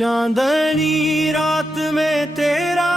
चांदनी रात में तेरा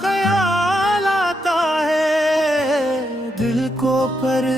ख्याल आता है, दिल को पर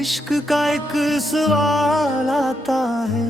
इश्क का एक सवाल आता है।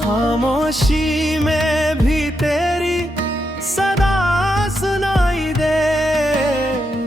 खामोशी में भी तेरी सदा सुनाई दे,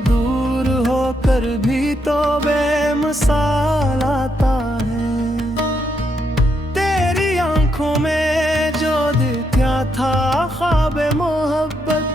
दूर होकर भी तो बेमिसाल आता है। तेरी आंखों में जो दिखा था ख्वाब मोहब्बत,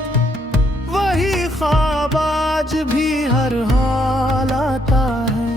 वही ख्वाब आज भी हर हाल आता है।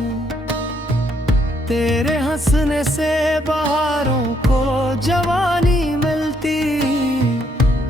तेरे हंसने से बहारों को जवानी मिलती,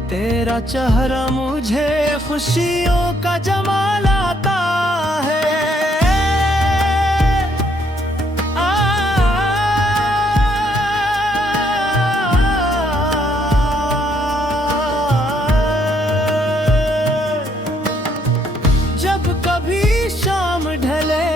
तेरा चेहरा मुझे खुशियों का जमाल आता है। जब कभी शाम ढले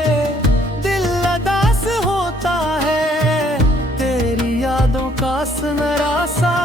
दिल उदास होता है, तेरी यादों का सुनहरा सा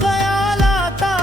ख्याल आता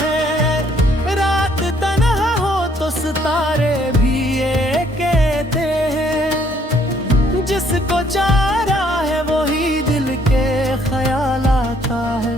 है। रात तन्हा हो तो सितारे भी ये कहते हैं, जिसको चारा है वही दिल के ख्याल आता है।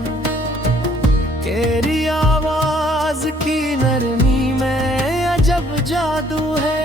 तेरी आवाज की नरमी में अजब जादू है,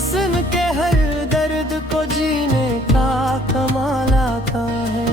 सुन के हर दर्द को जीने का कमाल आता है।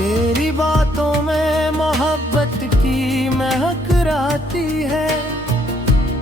तेरी बातों में मोहब्बत की महक रहती है,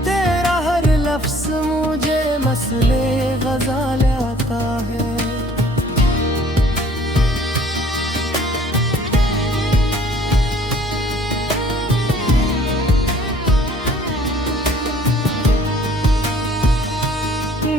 तेरा हर लफ्ज मुझे मसले गज़ाल आता है।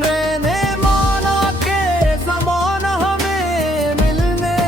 मैंने माना के ज़माना हमें मिलने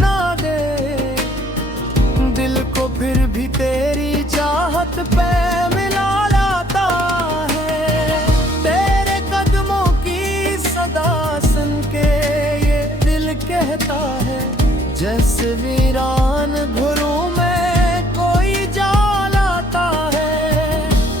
ना दे, दिल को फिर भी तेरी चाहत पे मिला लाता है। तेरे कदमों की सदा सुन के ये दिल कहता है, जैसे वीरान घरों में कोई जाल आता है।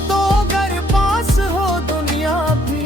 तो अगर पास हो दुनिया भी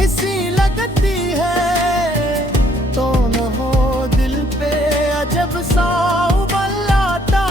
हिस्सी लगती है, तो न हो दिल पे अजब सा उबल आता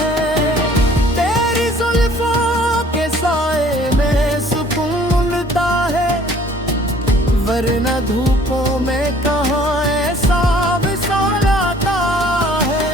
है। तेरी जुल्फों के साए में सुकून मिलता है, वरना धूपों में कहाँ ऐसा विशाल आता है।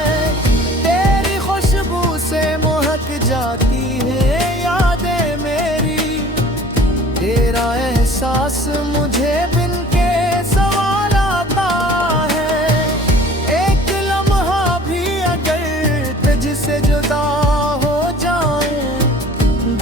तेरी खुशबू से महक जाती है यादें मेरी, तेरा एहसास मुझे बिन के सवाल आता है। एक लम्हा भी अगर तुझसे जुदा हो जाए,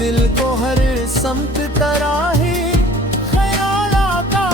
दिल को हर समत तराही ख्याल आता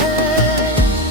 है।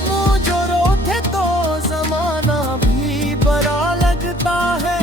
मुँह जो रोते तो जमाना भी बड़ा लगता है,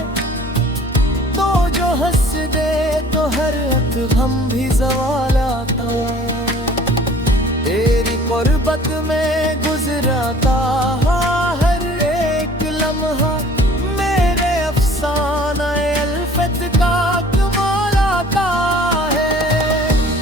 तो जो हंस दे तो हर गम भी ज़वाल आता है। तेरी कुर्बत में गुजरता हर एक लम्हा, मेरे अफसाना अल्फत का कमाल आता है।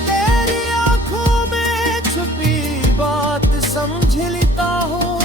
तेरी आंखों में छुपी बात समझ लेता हूँ,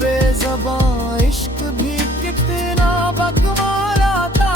बेज़बां इश्क भी कितना बकमाल आता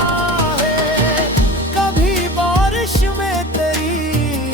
है। कभी बारिश में तेरी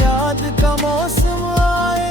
याद का मौसम आए,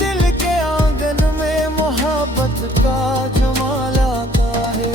दिल के आंगन में मोहब्बत का जमाल आता है।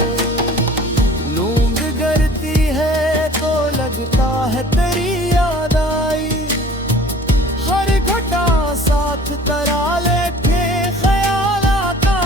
नींद गिरती है तो लगता है तेरी याद आई, हर घटा साथ तरा लेके ख्याल आता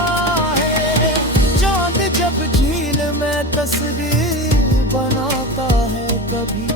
है। चांद जब झील में तस्वीर बनाता है, कभी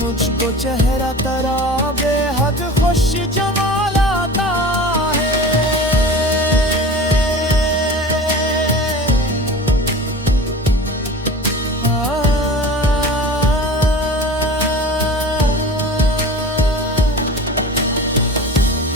मुझको चेहरा तेरा बेहद खुश जमाल आता है।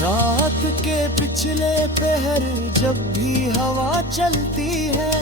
रात के पिछले पहर जब भी हवा चलती है,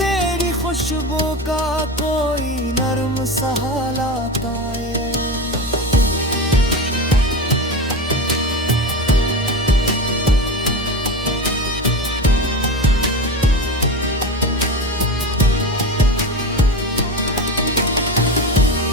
तेरी खुशबू का कोई नर्म सा हाल आता है।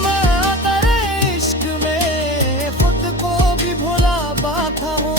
मैं तेरे इश्क में खुद को भी भुला बैठा हूँ,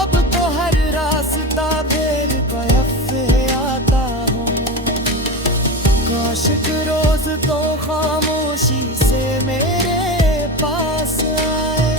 अब तो हर रास्ता बेर पे आता हूँ। काश एक रोज तो खामोशी से मेरे पास आए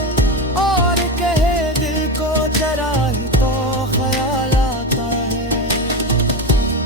और कहे दिल को जरा ही तो ख्याल आता है।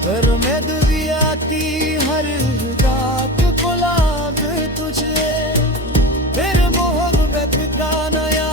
घर में दुई आती हर रात गुलाब तुझे, फिर मोहब्बत का नया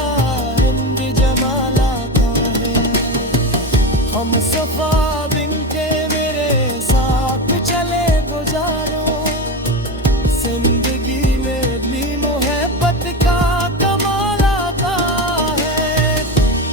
रंग जमाल आता है। हम सफा बिन के मेरे साथ चले गुजारो, जिंदगी में भी मोहब्बत का कमाल आता है।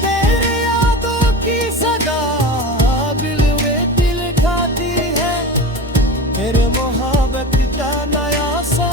तेरी यादों की सदा दिल में दिल खाती है, फिर मोहब्बत का नया सा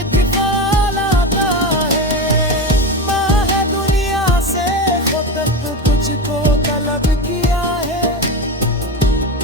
इत्तेफाक आता है। माँ है दुनिया से खुद तुझको तलब किया है,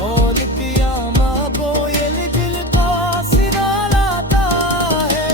बोल दिया माँ बोयल दिल का सिरा लाता है।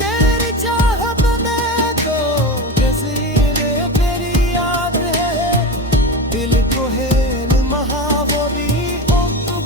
तेरी चाहत में तो जज़ीरे मेरी याद है, दिल को है महा वो भी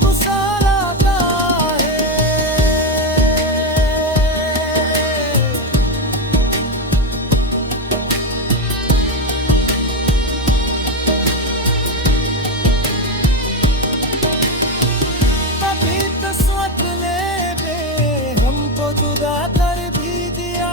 गुस्सा लाता है। कभी तो सोच ले बे हमको जुदा कर भी दिया,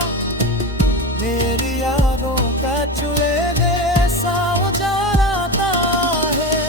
मेरी यादों का चुए दे सा उजाल आता है।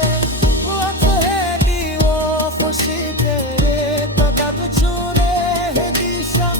वक्त है कि वो खुशी तेरे तो कब छूने है दिशा,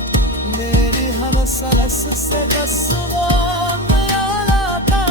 मेरी हलस हलस से बस वो ख्याल आता।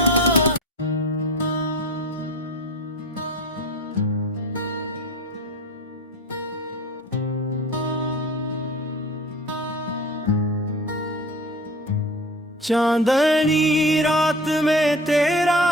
चांदनी रात में तेरा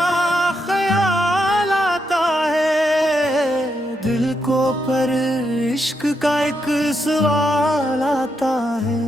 ख्याल आता है, दिल को पर इश्क का एक सवाल आता है।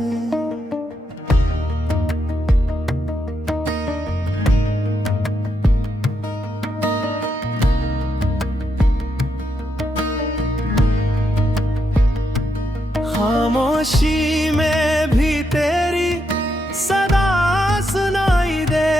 खामोशी में भी तेरी सदा सुनाई दे,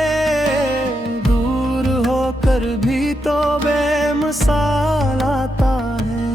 दूर होकर भी तो बेमिसाल आता है।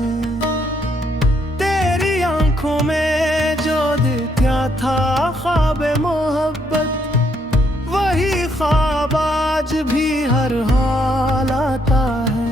तेरी आंखों में जो दिखा था ख्वाब मोहब्बत, वही ख्वाब आज भी हर हाल आता है।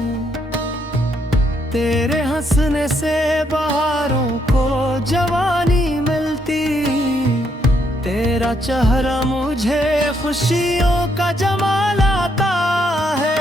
तेरे हंसने से बहारों को जवानी मिलती, तेरा चेहरा मुझे खुशियों का जमाल आता है।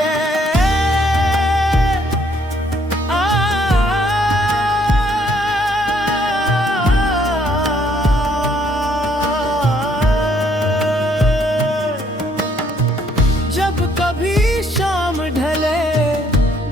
जब कभी शाम ढले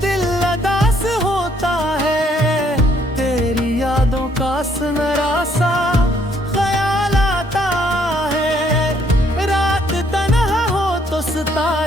दिल उदास होता है, तेरी यादों का सुनहरा सा ख्याल आता है। रात तन्हा हो तो सितारे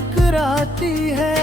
टकराती है,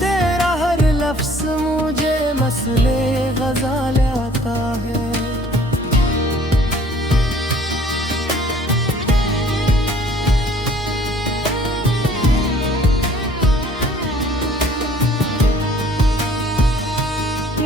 तेरा हर लफ्ज़ मुझे मसले ग़ज़ल आता है।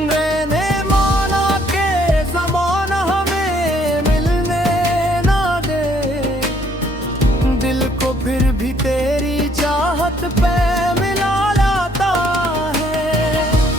मैंने माना के ज़माना हमें मिलने ना दे, दिल को फिर भी तेरी चाहत पे मिला लाता है।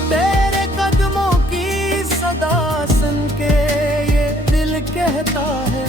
तेरे कदमों की सदा सुन के ये दिल कहता है,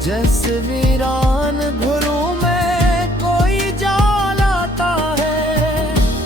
जैसे वीरान घरों में कोई जाल आता है।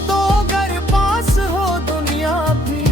तो अगर पास हो दुनिया भी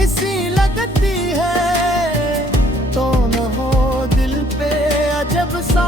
हिस्सी लगती है, तो न हो दिल पे अजब सा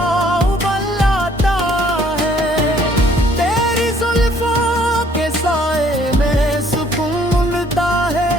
उबल आता है। तेरी जुल्फों के साए में सुकून मिलता है,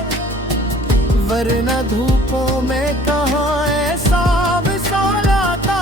वरना धूपों में कहाँ ऐसा विशाल आता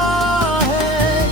है।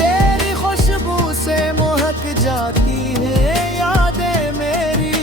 तेरी खुशबू से महक जाती है यादें मेरी,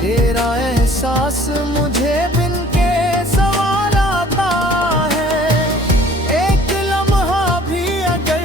तेरा एहसास मुझे बिन के सवाल आता है। एक लम्हा भी अगर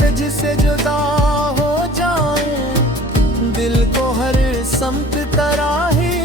तुझसे जुदा हो जाए, दिल को हर समत तराही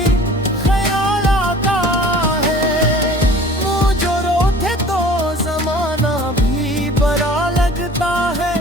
ख्याल आता है। मुँह जो रोते तो जमाना भी बड़ा लगता है,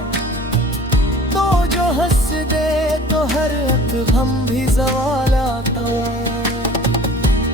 तो जो हंस दे तो हर गम भी ज़वाल आता है।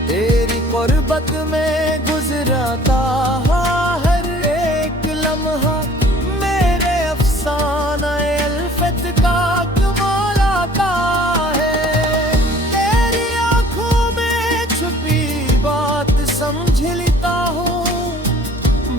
तेरी कुर्बत में गुजरता हर एक लम्हा मेरे अफसाना अल्फत का कमाल आता है। तेरी आँखों में छुपी बात समझ लेता हूँ,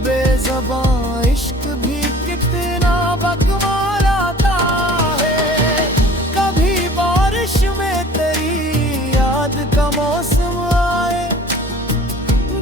बेज़बां इश्क भी कितना बकमाल आता है। कभी बारिश में तेरी याद का मौसम आए,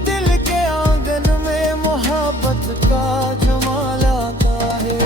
दिल के आंगन में मोहब्बत का जमाल आता है।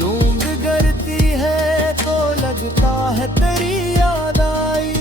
नींद गरती है तो लगता है तेरी याद आई,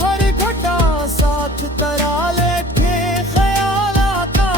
हर घटा साथ तरा लेके ख्याल आता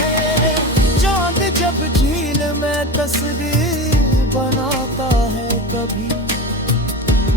है। चांद जब झील में तस्वीर बनाता है, कभी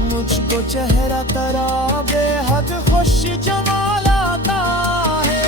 मुझको चेहरा तेरा बेहद खुश जमाल आता है।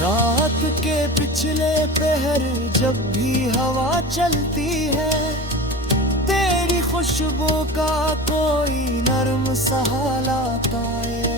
रात के पिछले पहर जब भी हवा चलती है, तेरी खुशबू का कोई नर्म सा हाल आता है।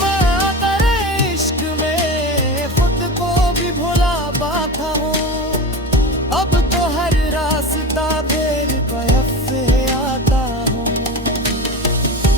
मैं तेरे इश्क में खुद को भी भुला पाता हूँ, अब तो हर रास्ता बेर पे आता हूँ।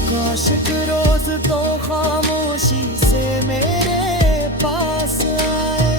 काश एक रोज तो खामोशी से मेरे पास आए,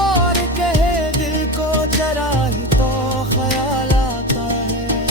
और कहे दिल को जरा ही तो ख्याल आता है।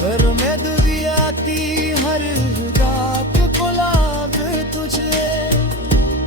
घर में दुनिया की हर रात गुलाब तुझे,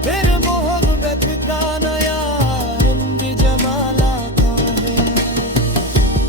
फिर मोहब्बत का नया रंग जमाल आता है।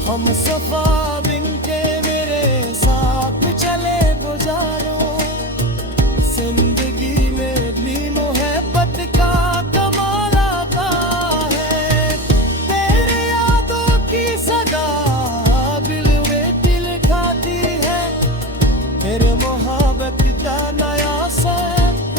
हम सफा बिन के मेरे साथ चले गुजारो, जिंदगी में भी मोहब्बत का कमाल आता है। तेरी यादों की सदा दिल में दिल खाती है, फिर मोहब्बत का नया सा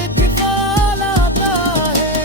इत्तेफाक आता है।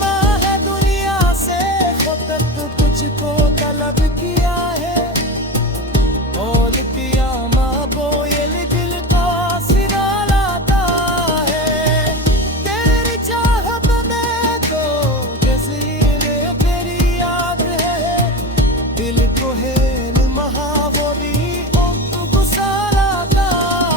मैं है दुनिया से खुद तुझको तलब किया है,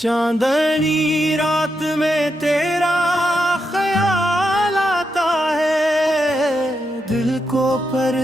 चांदनी रात में तेरा ख्याल आता है, दिल को पर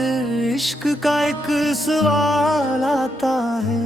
इश्क का एक सवाल आता है।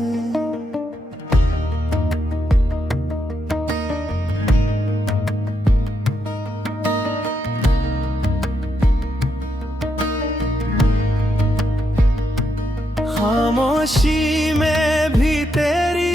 खामोशी में भी तेरी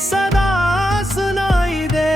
सदा सुनाई दे,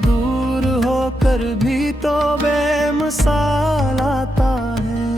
दूर होकर भी तो बेमिसाल आता है।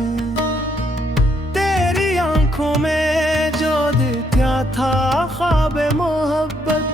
तेरी आंखों में जो दिखा था ख्वाब मोहब्बत,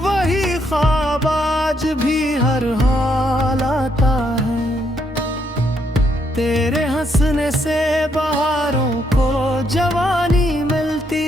वही ख्वाब आज भी हर हाल आता है। तेरे हंसने से बहारों को जवानी मिलती,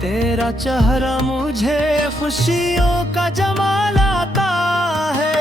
तेरा चेहरा मुझे खुशियों का जमाल आता है।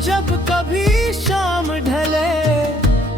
जब कभी शाम ढले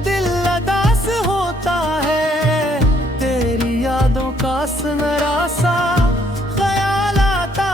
दिल उदास होता है, तेरी यादों का सुनहरा सा ख्याल आता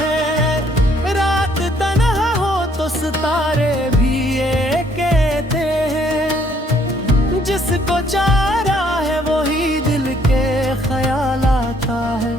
है। रात तन्हा हो तो सितारे भी ये कहते हैं, जिसको चारा है वही दिल के ख्याल आता है।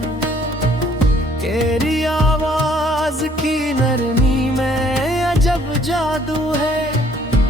तेरी आवाज की नरमी में अजब जादू है,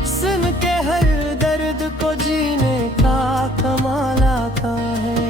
सुन के हर दर्द को जीने का कमाल आता है।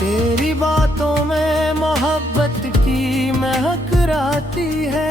तेरी बातों में मोहब्बत की महक रहती है,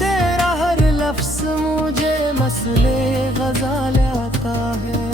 तेरा हर लफ्ज़ मुझे मसले ग़ज़ल आता है।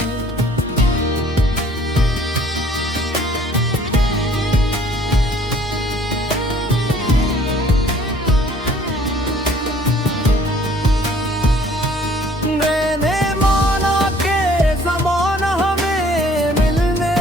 मैंने माना के ज़माना हमें मिलने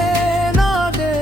ना दे,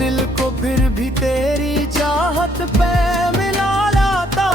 दिल को फिर भी तेरी चाहत पे मिला लाता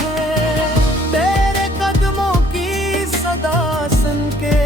है। तेरे कदमों की सदा सुन के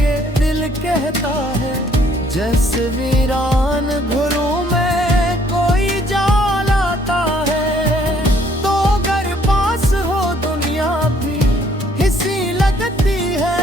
ये दिल कहता है, जैसे वीरान घरों में कोई जाल आता है। तो घर पास हो दुनिया भी हिस्सी लगती है,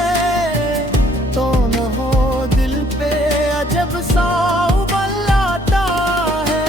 तो न हो दिल पे अजब सा उबल आता है।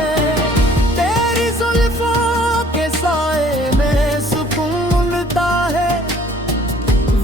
तेरी जुल्फों के साए में सुकून मिलता है,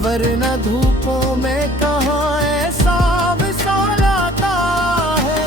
वरना धूपों में कहाँ ऐसा विशाल आता है।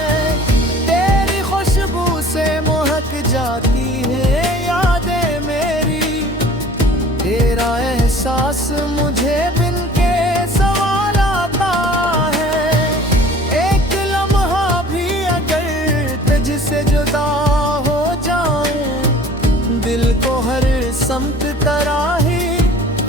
तेरी खुशबू से महक जाती है यादें मेरी, तेरा एहसास मुझे बिन के सवाल आता है। एक लम्हा भी अगर तुझसे जुदा हो जाए, दिल को हर समत तराही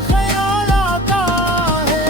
ख्याल आता है।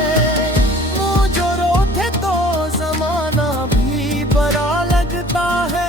मुँह जो रोते तो जमाना भी बड़ा लगता है,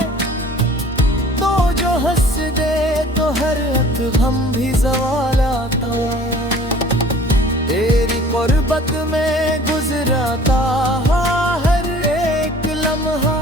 तो जो हंस दे तो हर गम भी ज़वाल आता है। तेरी कुर्बत में गुजरता हर एक लम्हा,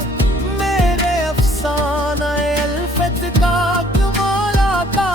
मेरे अफसाना अल्फत का कमाल आता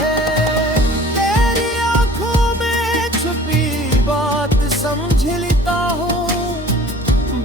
है। तेरी आंखों में छुपी बात समझ लेता हूँ,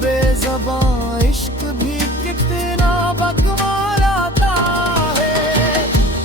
बेज़बां इश्क भी कितना बकमाल आता है।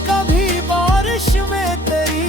कभी बारिश में तेरी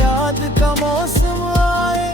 याद का मौसम आए,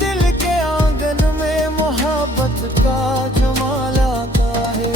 दिल के आंगन में मोहब्बत का जमाल आता है।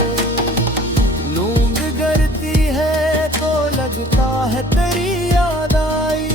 नींद गिरती है तो लगता है तेरी याद आई,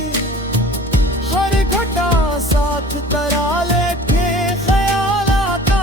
हर घटा साथ तरा लेके ख्याल आता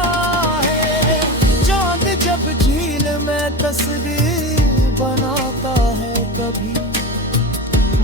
है। चांद जब झील में तस्वीर बनाता है, कभी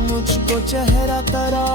मुझको चेहरा तरा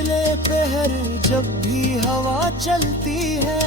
फासले पे हर जब भी हवा चलती है,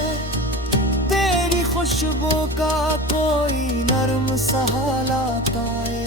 तेरी खुशबू का कोई नर्म सा हाल आता है।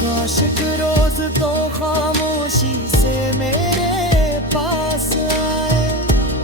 काश रोज तो खामोशी से मेरे पास आए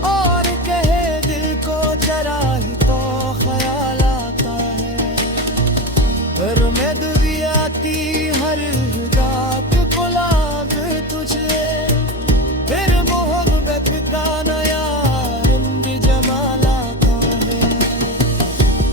और कहे दिल को जरा ही तो ख्याल आता है। घर में दुनिया की हर रात गुलाब तुझे, फिर मोहब्बत का नया रंग जमाल आता है।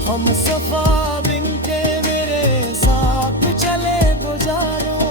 हम सफा बिन के मेरे साथ चले गुजारो,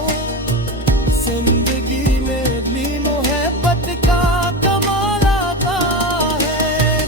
जिंदगी में भी मोहब्बत का कमाल आता है।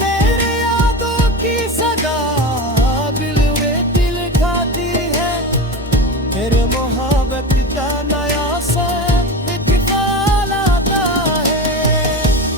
तेरे यादों की सदा दिल में दिल खाती है, फिर मोहब्बत का नया सा इत्तेफाक आता है।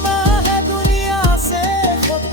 माँ है दुनिया से खुद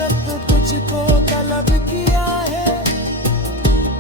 तुझको तलब किया है,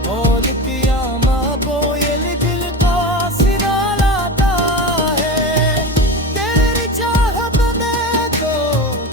और किया माँ बोयल दिल का सिरा लाता है। तेरी चाहत में तो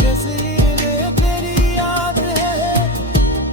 जज़ीरे तेरी याद है,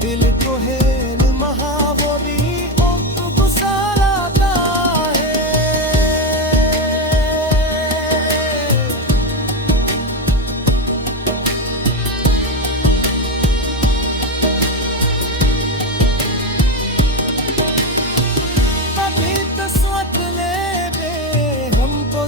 दिल को है महा वो भी गुस्सा लाता है।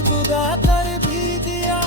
जुदा कर भी दिया,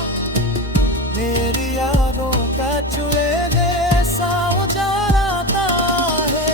मेरी यादों का छुए जैसा उजाला आता है।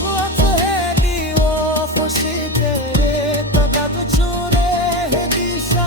वक्त है कि वो खुशी तेरे कदम छूने है दिशा,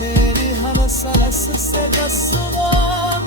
मेरी हम सरस से बस वो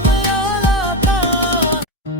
ख्याल आता है।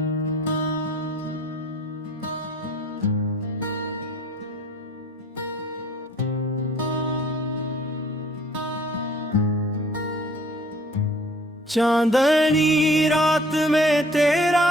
चांदनी रात में तेरा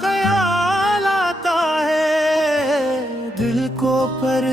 ख्याल आता है, दिल को पर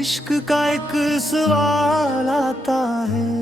इश्क का एक सवाल आता है।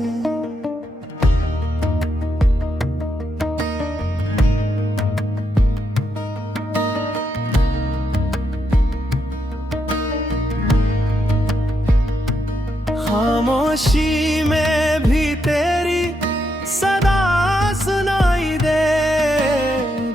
खामोशी में भी तेरी सदा सुनाई दे,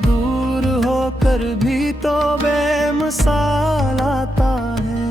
दूर होकर भी तो बेमिसाल आता है।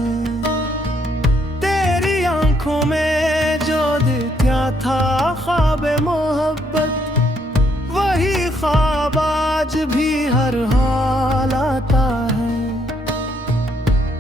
तेरी आंखों में जो दिखा था ख्वाब मोहब्बत, वही ख्वाब आज भी हर हाल आता है।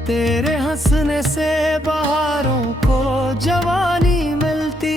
तेरे हंसने से बहारों को जवानी मिलती,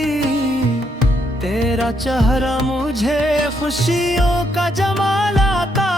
तेरा चेहरा मुझे खुशियों का जमाल आता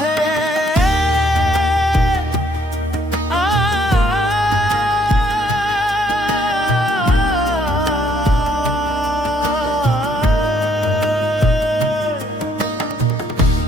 है।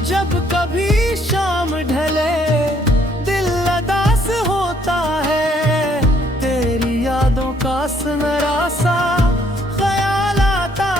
जब कभी शाम ढले दिल उदास होता है, तेरी यादों का सुनहरा सा ख्याल आता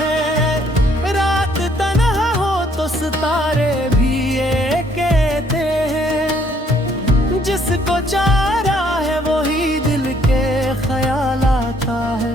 है। रात तन्हा हो तो सितारे भी ये कहते हैं, जिसको चारा है वही दिल के ख्याल आता है।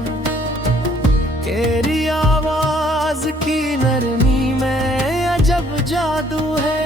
तेरी आवाज की नरमी में अजब जादू है,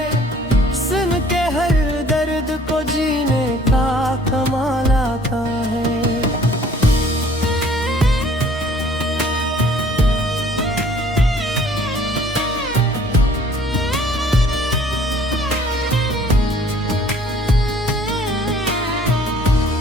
सुन के हर दर्द को जीने का कमाल आता है।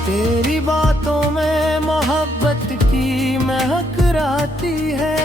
तेरी बातों में मोहब्बत की महक रहती है,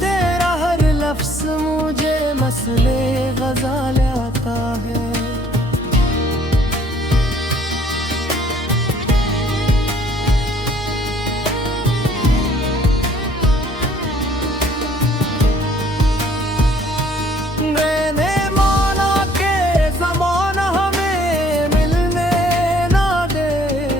तेरा हर लफ्ज़ मुझे मसले ग़ज़ल आता है।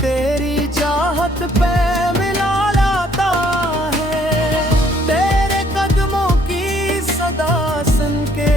तेरी चाहत पे मिला लाता है। तेरे कदमों की सदा सुन के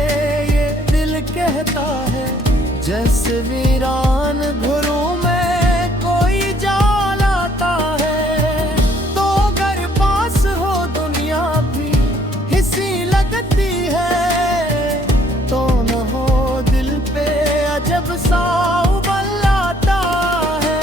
ये दिल कहता है, जैसे वीरान घरों में कोई जा लाता है। तो अगर पास हो दुनिया भी हिस्सी लगती है, तो न हो दिल पे अजब सा उबल आता है।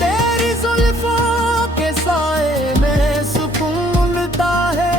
तेरी जुल्फों के साए में सुकून मिलता है,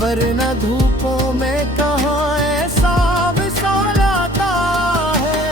वरना धूपों में कहाँ ऐसा विशाल आता है।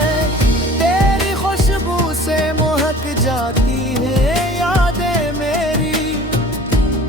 तेरी खुशबू से महक जाती है यादें मेरी,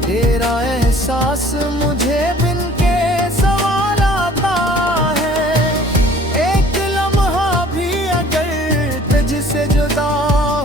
तेरा एहसास मुझे बिन के सवाल आता है। एक लम्हा भी अगर तुझसे जुदा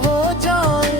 हो जाए,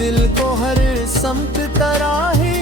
दिल को हर समत तराही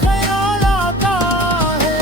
ख्याल आता है।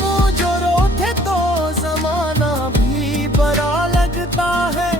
मुँह जो रोते तो जमाना भी बड़ा लगता है,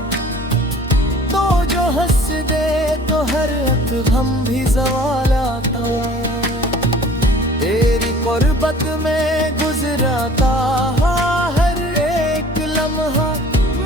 तो जो हंस दे तो हर एक हम भी सवाल आता है। तेरी कुर्बत में गुजरता हर एक लम्हा,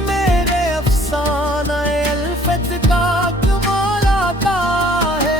मेरे अफसाना अल्फत का कमाल आता है।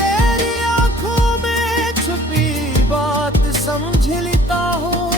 तेरी आंखों में छुपी बात समझ लेता हूँ,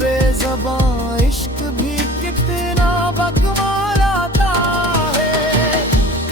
बेज़बां इश्क भी कितना बकमाल आता है।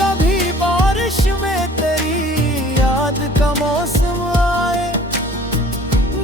कभी बारिश में तेरी याद का मौसम आए,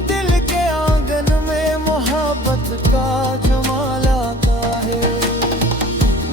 दिल के आंगन में मोहब्बत का जमाल आता है।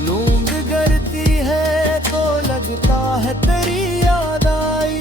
लूं बिगड़ती है तो लगता है तेरी याद आई,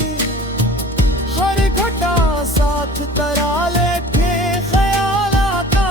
हर घटा साथ तरा लेके ख्याल आता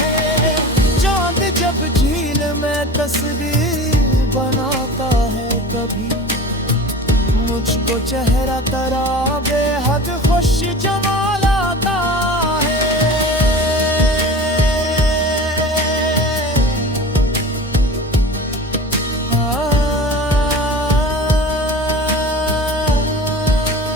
है। चांद जब झील में तस्वीर बनाता है, कभी मुझको चेहरा तरा बेहद खुश जमाल आता है।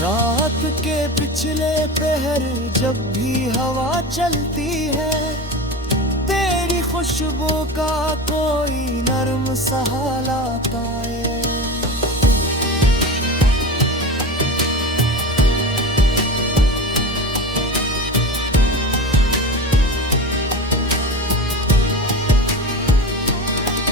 रात के पिछले पहर जब भी हवा चलती है, तेरी खुशबू का कोई नर्म सा हाल आता है।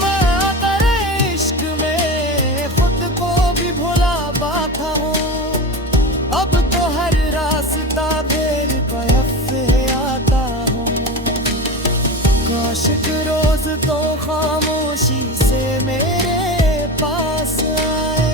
मैं तेरे इश्क में खुद को भी भुला पाता हूँ, अब तो हर रास्ता बेर पे आता हूँ। काश एक रोज तो खामोशी से मेरे पास आए,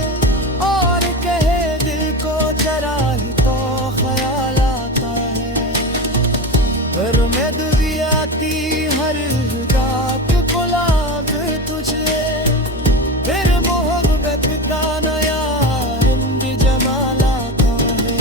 और कहे दिल को जरा ही तो ख्याल आता है। घर में दुई आती हर रात गुलाब तुझे, फिर मोहब्बत का नया रंग जमाल आता है।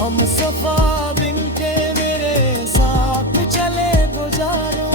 हम सफा बिन के मेरे साथ चले गुजारो,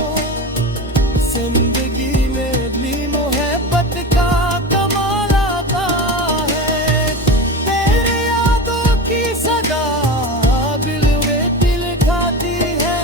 जिंदगी में भी मोहब्बत का कमाल आता है। तेरे यादों की सदा दिल में दिल खाती है,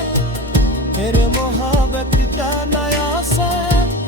फिर मोहब्बत का नया सा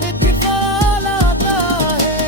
इत्तेफाक आता है।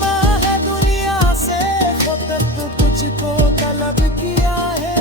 मैं है दुनिया से खुद तक तुझको तलब किया है,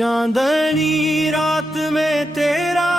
चांदनी रात में तेरा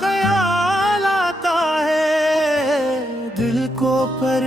ख्याल आता है, दिल को पर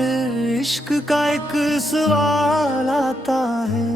इश्क का एक सवाल आता है।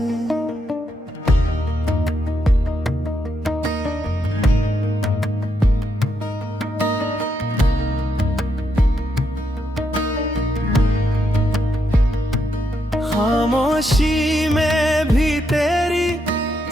खामोशी में भी तेरी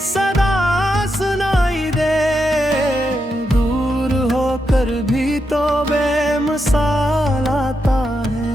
सदा सुनाई दे, दूर होकर भी तो बेमिसाल आता है।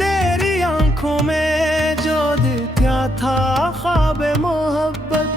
तेरी आंखों में जो दिखा था ख्वाब मोहब्बत,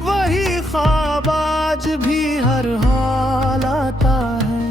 वही ख्वाब आज भी हर हाल आता है।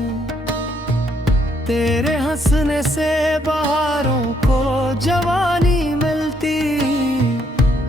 तेरे हंसने से बहारों को जवानी मिलती,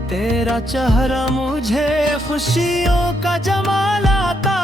तेरा चेहरा मुझे खुशियों का जमाल आता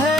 है।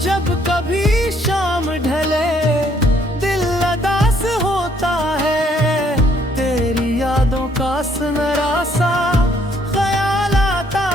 जब कभी शाम ढले दिल उदास होता है, तेरी यादों का सुनहरा सा ख्याल आता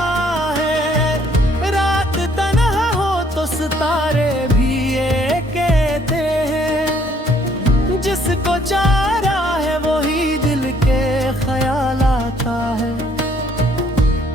है। रात तन्हा हो तो सितारे भी ये कहते हैं, जिसको चारा है वही दिल के ख्याल आता है।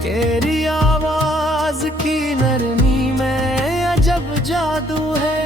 तेरी आवाज की नरमी में अजब जादू है,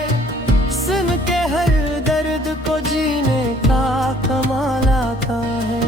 सुन के हर दर्द को जीने का कमाल आता है।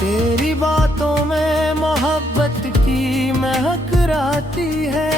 तेरी बातों में मोहब्बत की महक रहती है,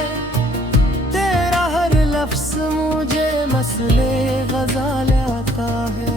तेरा हर लफ्ज मुझे मसले गज़ाल आता है।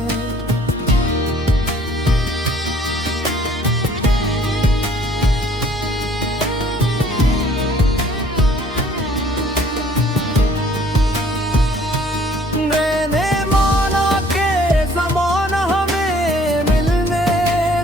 मैंने माना के ज़माना हमें मिलने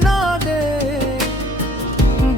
ना दे,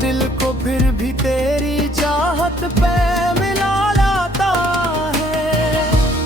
दिल को फिर भी तेरी चाहत पे मिला लाता है।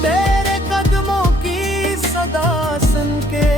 तेरे कदमों की सदा सुन के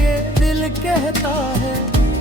ये दिल कहता है,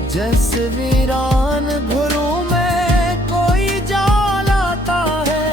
जैसे वीरान घरों में कोई जाल आता है।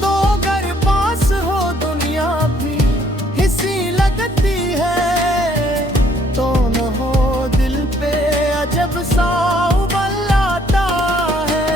तो अगर पास हो दुनिया भी हिस्सी लगती है, तो न हो दिल पे अजब सा उबल आता है।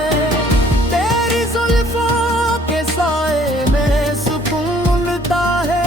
तेरी जुल्फों के साए में सुकून मिलता है,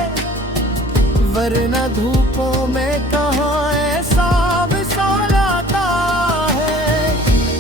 वरना धूपों में कहाँ ऐसा विशाल आता है।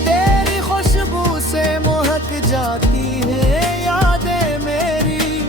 तेरी खुशबू से महक जाती है यादें मेरी,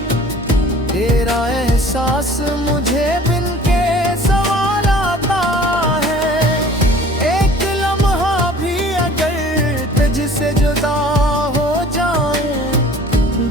तेरा एहसास मुझे बिन के सवाल आता है। एक लम्हा भी अगर तुझसे जुदा हो जाए,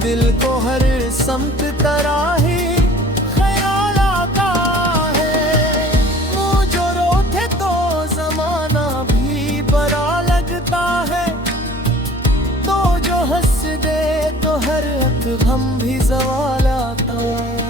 दिल को हर समत तराही ख्याल आता है। मुँह जो रोते तो जमाना भी बड़ा लगता है, तो जो हंस दे तो हर गम भी ज़वाल आता है।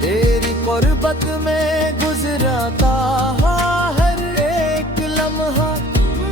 तेरी कुर्बत में गुजरता हर एक लम्हा,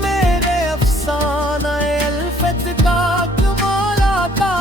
मेरे अफसाना अल्फत का कमाल आता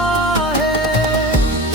है।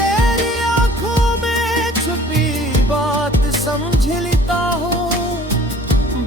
तेरी आंखों में छुपी बात समझ लेता हूँ,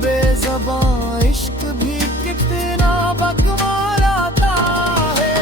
बेज़बां इश्क भी कितना बकमाल आता है।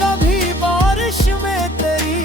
कभी बारिश में तेरी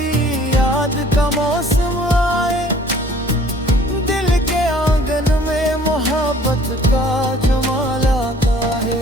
याद का मौसम आए, दिल के आंगन में मोहब्बत का जमाल आता है।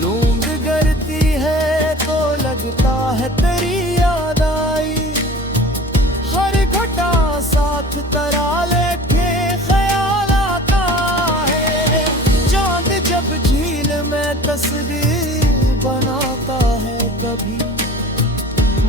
नींद गिरती है तो लगता है तेरी याद आई, हर घटा साथ तरा लेके ख्याल आता है। चांद जब झील में तस्वीर बनाता है, कभी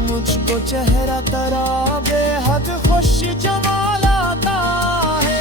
मुझको चेहरा तरह बेहद खुश जमाल आता है।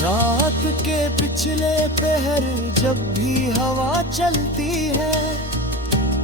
रात के पिछले पहर जब भी हवा चलती है,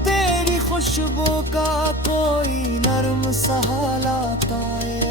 तेरी खुशबू का कोई नर्म सा हाल आता है।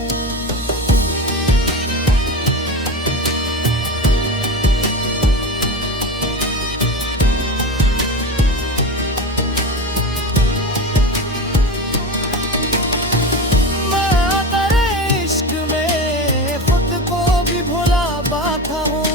मैं तेरे इश्क में खुद को भी भुला बैठा हूँ,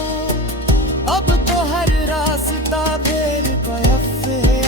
अब तो हर रास्ता बेर पे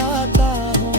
आता हूँ।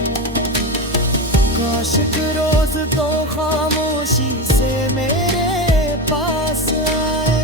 काश कि रोज तो खामोशी से मेरे पास आए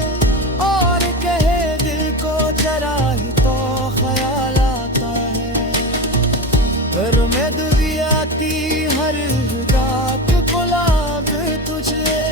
और कहे दिल को जरा ही तो ख्याल आता है। घर में दुनिया आती हर रात गुलाब तुझे,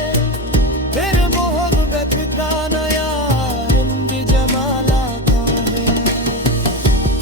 फिर मोहब्बत का नया रंग जमाल आता है।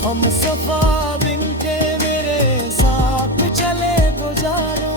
हम सफा बिन के मेरे साथ चले गुजारो,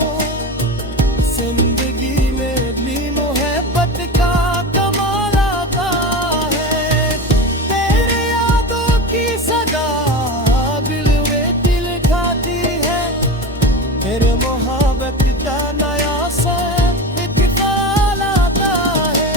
जिंदगी में भी मोहब्बत का कमाल आता है। तेरी यादों की सदा दिल में दिल खाती है, फिर मोहब्बत का नया सा इत्तेफाक आता है।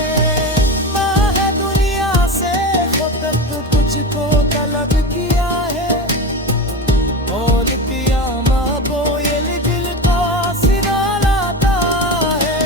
मैं है दुनिया से खुद तक तुझको तलब किया है, और किया बोयल दिल का सिराल आता है।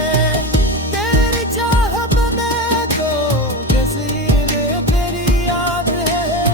तेरी चाहत में तो जज़ीरे तेरी याद है,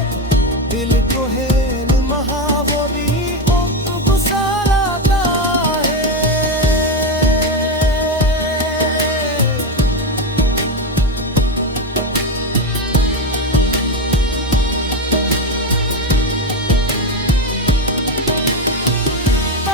दिल को है नुमहा वो भी गुसाल आता है।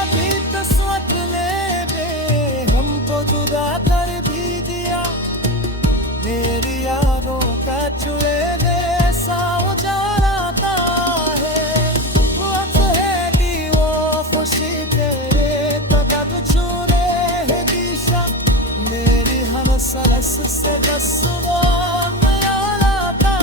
अभी तो सोच ले बे हमको जुदा कर भी दिया, मेरी यादों का छुए दे ऐसा उजाल आता है। वक्त है कि वो खुशी तेरे कदम छू रहे दिशा, मेरी हर सरस से बस वो ख्याल आता।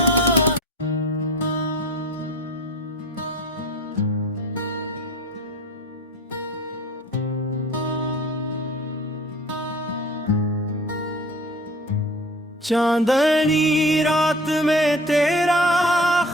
चांदनी रात में तेरा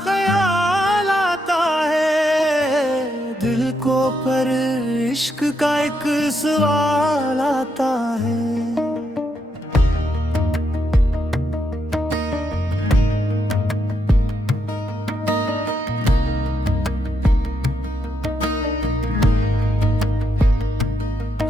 ख्याल आता है, दिल को पर इश्क का एक सवाल आता है।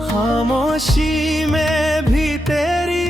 खामोशी में भी तेरी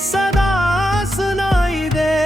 सदा सुनाई दे,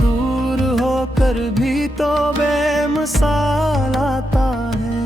दूर होकर भी तो बेमिसाल आता है।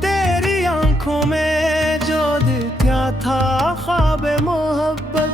तेरी आंखों में जो दिखा था ख्वाब मोहब्बत,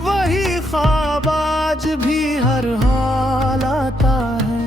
वही ख्वाब आज भी हर हाल आता है।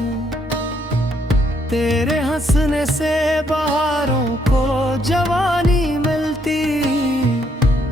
तेरे हंसने से बहारों को जवानी मिलती,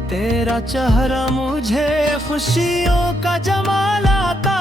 तेरा चेहरा मुझे खुशियों का जमाल आता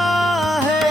है।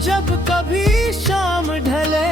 जब कभी शाम ढले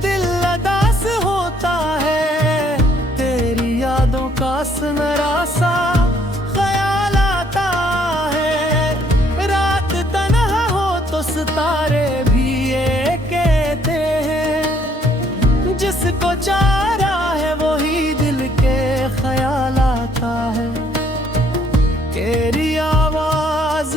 दिल उदास होता है, तेरी यादों का सुनहरा सा ख्याल आता है। रात तन्हा हो तो सितारे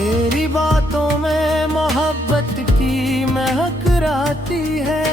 तेरी बातों में मोहब्बत की महक आती है,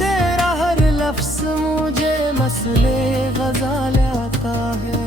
तेरा हर लफ्ज़ मुझे मसले ग़ज़ल आता है।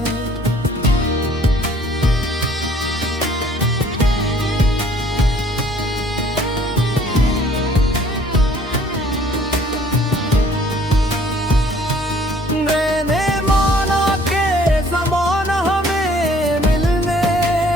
मैंने माना के ज़माना हमें मिलने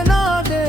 ना दे,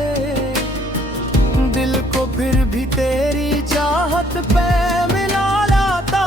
दिल को फिर भी तेरी चाहत पे मिला लाता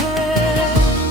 है।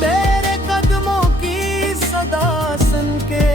तेरे कदमों की सदा सुन के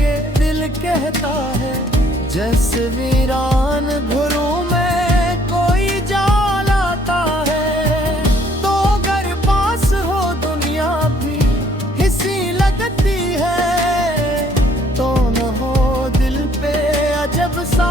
ये दिल कहता है, जैसे वीरान घरों में कोई जाल आता है। तो अगर पास हो दुनिया भी हिस्सी लगती है, तो न हो दिल पे अजब सा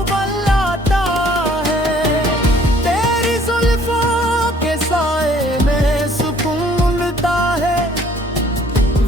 उबल आता है। तेरी जुल्फों के साए में सुकून मिलता है,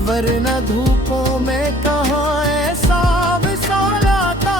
वरना धूपों में कहाँ ऐसा विशाल आता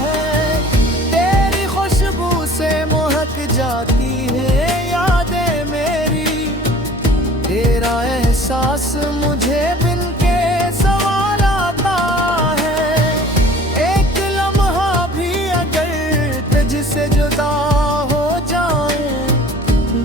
है। तेरी खुशबू से महक जाती है यादें मेरी, तेरा एहसास मुझे बिन के सवाल आता है। एक लम्हा भी अगर तुझसे जुदा हो जाए,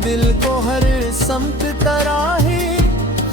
दिल को हर समत तराही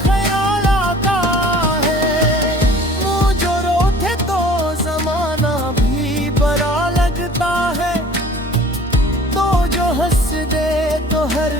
ख्याल आता है। मुँह जो रोते तो जमाना भी बड़ा लगता है, तो जो हंस दे तो हर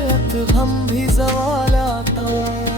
गम भी ज़वाल आता है।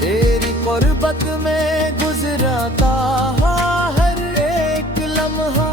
तेरी कुर्बत में गुजरता हर एक लम्हा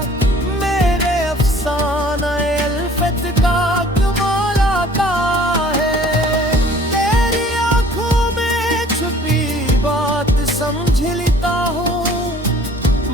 मेरे अफसाना अल्फत का कमाल आता है। तेरी आंखों में छुपी बात समझ लेता हूँ,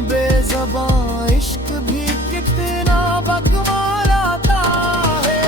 बेज़बां इश्क भी कितना बकमाल आता है।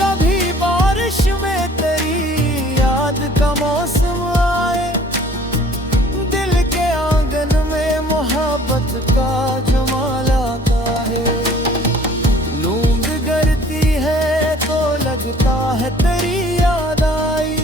कभी बारिश में तेरी याद का मौसम आए, दिल के आंगन में मोहब्बत का जमाल आता है। नींद गिरती है तो लगता है तेरी याद आई,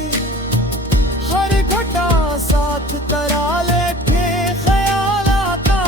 हर घटा साथ तरा लेके ख्याल आता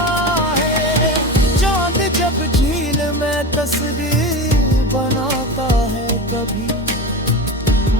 है। चांद जब झील में तस्वीर बनाता है, कभी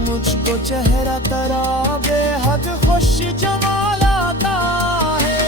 मुझको चेहरा तेरा बेहद खुश जमाल आता है।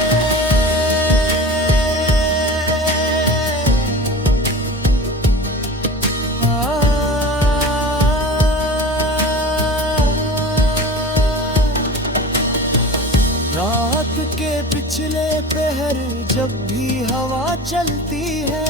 रात के पिछले पहर जब भी हवा चलती है,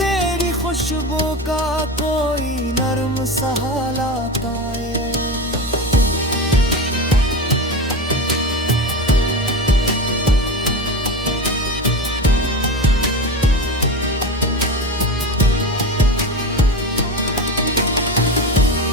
तेरी खुशबू का कोई नर्म सा हाल आता है।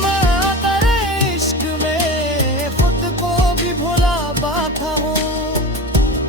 मैं तेरे इश्क में खुद को भी भुला पाता हूँ,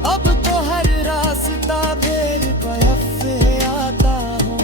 अब तो हर रास्ता बेर पैफ से आता हूँ।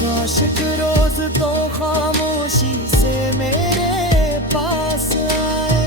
काश रोज तो खामोशी से मेरे पास आए,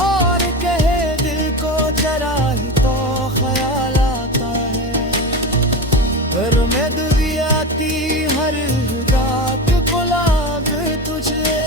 और कहे दिल को जरा ही तो ख्याल आता है। घर में दुनिया की हर रात गुलाब तुझे,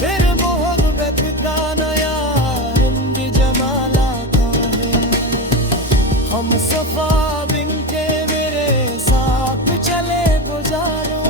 फिर मोहब्बत का नया रंग जमाल आता है। हम सफा बिन के मेरे साथ चले गुजारो,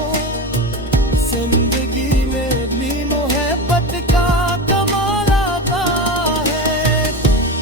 जिंदगी में भी मोहब्बत का कमाल आता है।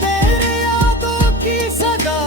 तेरी यादों की सदा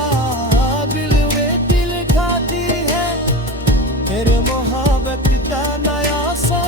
दिल में दिल खाती है, फिर मोहब्बत का नया सा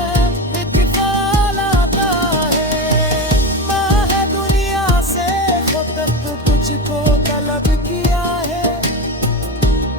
इत्तेफाक आता है। मैं है दुनिया से खुद तुझको तलब किया है,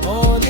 और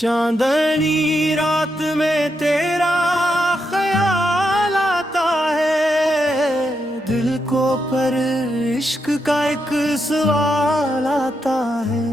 चांदनी रात में तेरा ख्याल आता है, दिल को पर इश्क का एक सवाल आता है।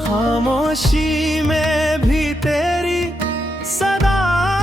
खामोशी में भी तेरी सदा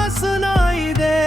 सुनाई दे,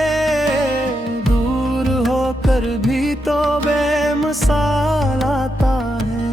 दूर होकर भी तो बेमिसाल आता है।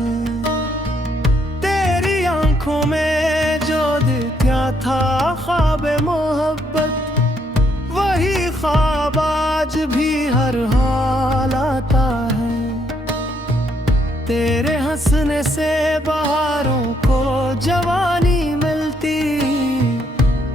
तेरी आंखों में जो दिखा था ख्वाब मोहब्बत, वही ख्वाब आज भी हर हाल आता है। तेरे हंसने से बहारों को जवानी मिलती,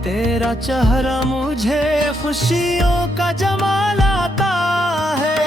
तेरा चेहरा मुझे खुशियों का जमाल आता है।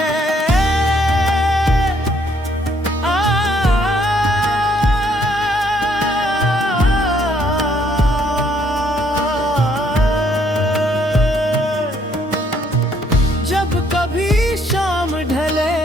जब कभी शाम ढले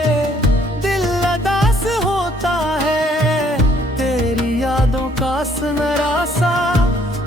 दिल उदास होता है, तेरी यादों का सुनहरा सा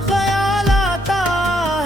ख्याल आता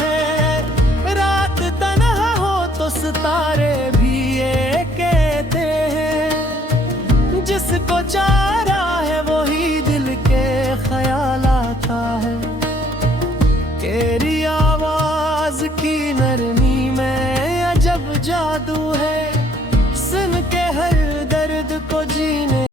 है। रात तन्हा हो तो सितारे भी ये कहते हैं, जिसको चाह